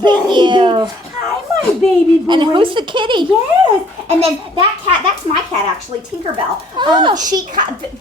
Look at you. Hi, my baby boy. And who's the kitty? Yes. And then that cat, that's my cat actually, Tinkerbell. Oh.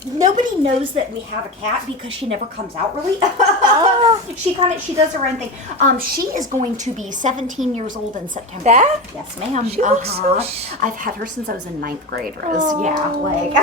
Nobody knows that we have a cat because she never comes out really. Oh. She does her own thing. She is going to be 17 years old in September. That? Yes, ma'am. She looks so I've had her since I was in 9th grade, Rose. Oh. Yeah, like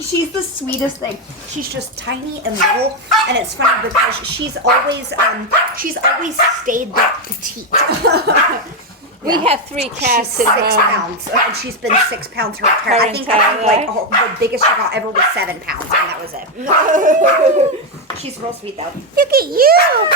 she's the sweetest thing. She's just tiny and little, and it's funny because she's always stayed that petite. We have 3 cats She's at 6 home. pounds, and she's been 6 pounds her entire. I think like the biggest she got ever was 7 pounds, and that was it. She's real sweet though. Look at you.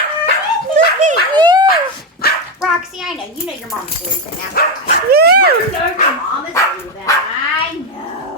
Look at you. Roxy, I know you know your mama's leaving now. Yeah. You know your mama's leaving. I know.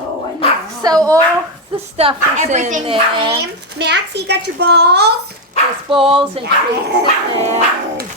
So all the stuff is in Everything's the there. same. Maxie, you got your balls? There's balls and treats in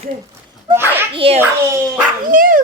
there. Look at you.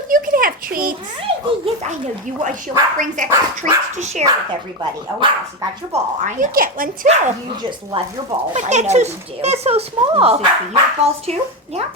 You can have treats. Yes, I know you. She always brings extra treats to share with everybody. Oh yes, you got your ball. I know. You get one too. You just love your balls. But I know they're you do. They're so small. You have balls too? Yeah.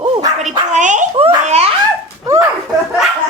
Ooh. Everybody play? Ooh. Yeah. Ooh.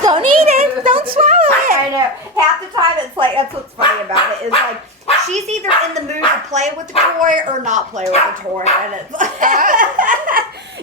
Don't eat it. Don't swallow I it. know. Half the time it's like, that's what's funny about it, is like, she's either in the mood to play with the toy or not play with the toy. And it's like,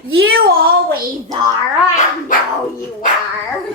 you always are. I know you are.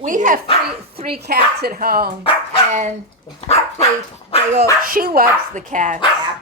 We have three cats at home, and she loves the cats. Yeah.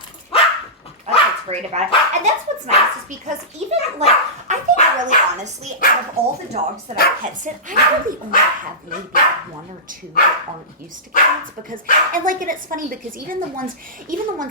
That's what's great about it. And that's what's nice is because even like, I think really honestly, out of all the dogs that I pet sit, I really only have maybe 1 or 2 that aren't used to cats because, and it's funny because even the ones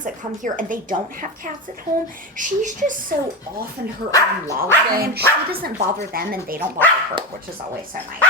that come here and they don't have cats at home, she's just so off in her own lollyland. She doesn't bother them and they don't bother her, which is always so nice.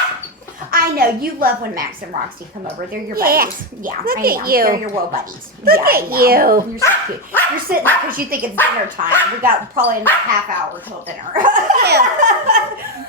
I know, you love when Max and Roxy come over. They're your buddies. Yeah, Look I know. at you. They're your woe buddies. Look Yeah, at I know. you. You're so cute. You're sitting there because you think it's dinner time. We got probably another half hour till dinner.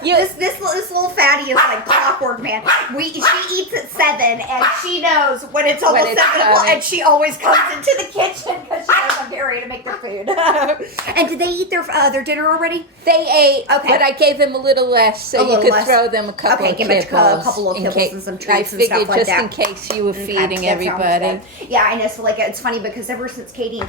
This little fatty is like clockwork, man. She eats at 7, and she knows when it's almost 7 o'clock, and she always comes into the kitchen because she knows I'm getting ready to make their food. And did they eat their dinner already? They ate, Okay. but I gave them a little less so you could throw them a couple of give them kibbles. a couple of kibbles and some treats I and figured stuff like just that. in case you were feeding That sounds everybody. good. Yeah, I know. So it's funny because ever since Katie and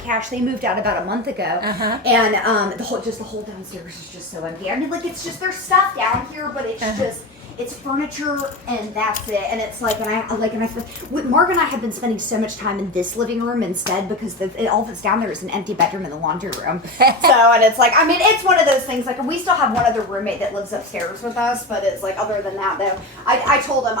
Cash, they moved out about a month ago, Uh-huh. and the whole downstairs is just so empty. I mean, it's just there's stuff down here, but it's just. It's furniture and that's it. And it's like, Mark and I have been spending so much time in this living room instead because all that's down there is an empty bedroom and the laundry room. And it's like, I mean, it's one of those things. Like, we still have one other roommate that lives upstairs with us, but it's like, other than that, though, I told him,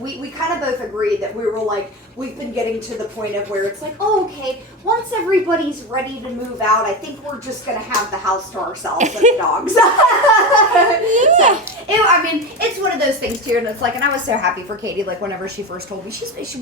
we kind of both agreed that we were like, we've been getting to the point of where it's like, oh, okay, once everybody's ready to move out, I think we're just going to have the house to ourselves and the dogs. Yeah. I mean, it's one of those things too, and it's like, and I was so happy for Katie. Like whenever she first told me,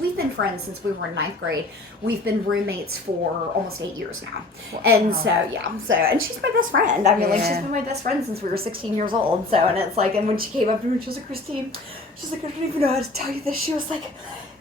we've been friends since we were in 9th grade. We've been roommates for almost 8 years now, and and she's my best friend. I mean, she's been my best friend since we were 16 years old. So, and it's like, and when she came up to me, she was like, Christine, she's like, I don't even know how to tell you this. She was like,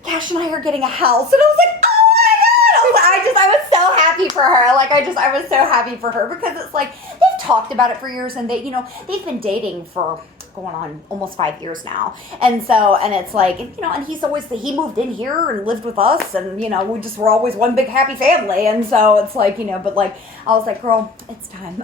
Cash and I are getting a house, and I was like, oh my god! I was so happy for her. I was so happy for her because it's like they've talked about it for years, and they've been dating for going on almost 5 years now, and it's like, and he moved in here and lived with us, and we're always one big happy family, and so it's like, but like I was like, girl, it's time.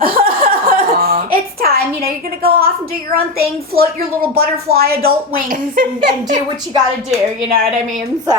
It's time. You're gonna go off and do your own thing, float your little butterfly adult wings, and do what you gotta do. You know what I mean? So,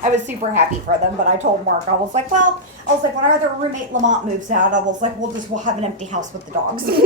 I was super happy for them, but I told Mark, I was like, when our other roommate Lamont moves out, I was like, we'll have an empty house with the dogs. Look at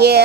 you.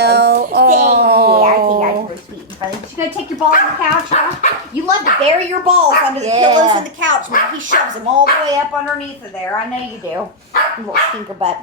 Oh. I think I was sweet and funny. You gonna take your ball on the couch, huh? You love to bury your balls under the pillows in the couch, man. He shoves them all the way up underneath of there. I know you do. You little stinker butt.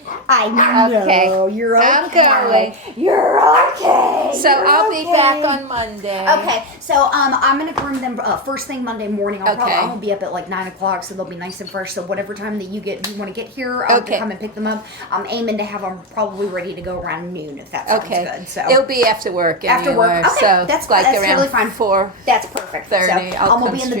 I know. Okay. You're okay. I'm going. You're okay. So You're I'll be okay. back on Monday. Okay, so I'm gonna groom them first thing Monday morning. I'm Okay. gonna be up at like 9 o'clock, so they'll be nice and fresh. So whatever time that you want to get here, Okay. to come and pick them up. I'm aiming to have them probably ready to go around noon, if that sounds Okay. good. So It'll be after work. after work, anywhere, okay, So that's like that's around totally fine. 4. That's perfect. 30, So I'll I'm gonna come be in the straight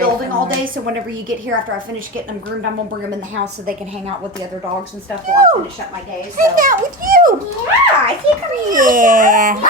building from all there. day. So whenever you get here, after I finish getting them groomed, I'm gonna bring them in the house so they can hang out with the other dogs and stuff while I finish up my day. So. Hang out with you. Yeah, I see you coming. Yeah.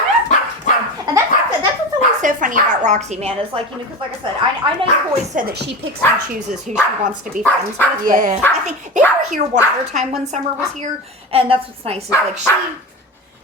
And that's what's always so funny about Roxy, man. Is like, because like I said, I know you've always said that she picks and chooses who she wants to be friends with. Yeah. But I think they were here one other time when Summer was here, and that's what's nice is like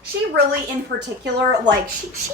she really, in particular, like she's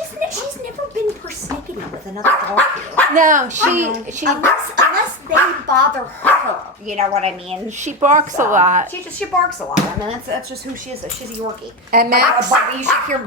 never been persnickety with another dog here. No, she Unless they bother her, you know what I mean? she barks a lot. She barks a lot. I mean, that's just who she is. She's a Yorkie. And Max- But you should hear.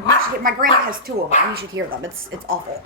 My grandma has 2 of them. You should hear them. It's awful.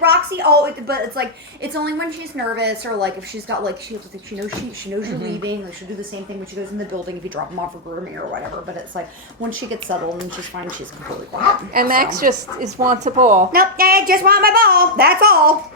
Roxy. But it's like it's only when she's nervous or like if she's got like she knows you're leaving. Like she'll do the same thing when she goes in the building if you drop them off for grooming or whatever. But it's like once she gets settled and she's fine, she's completely quiet. And Max just wants a ball. Nope, I just want my ball. That's all.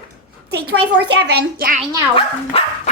Take 24/7. Yeah, I know.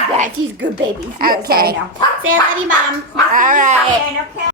Yeah, she's good baby. Yes, Okay. I know. Say I love you, Mom. All right. Okay.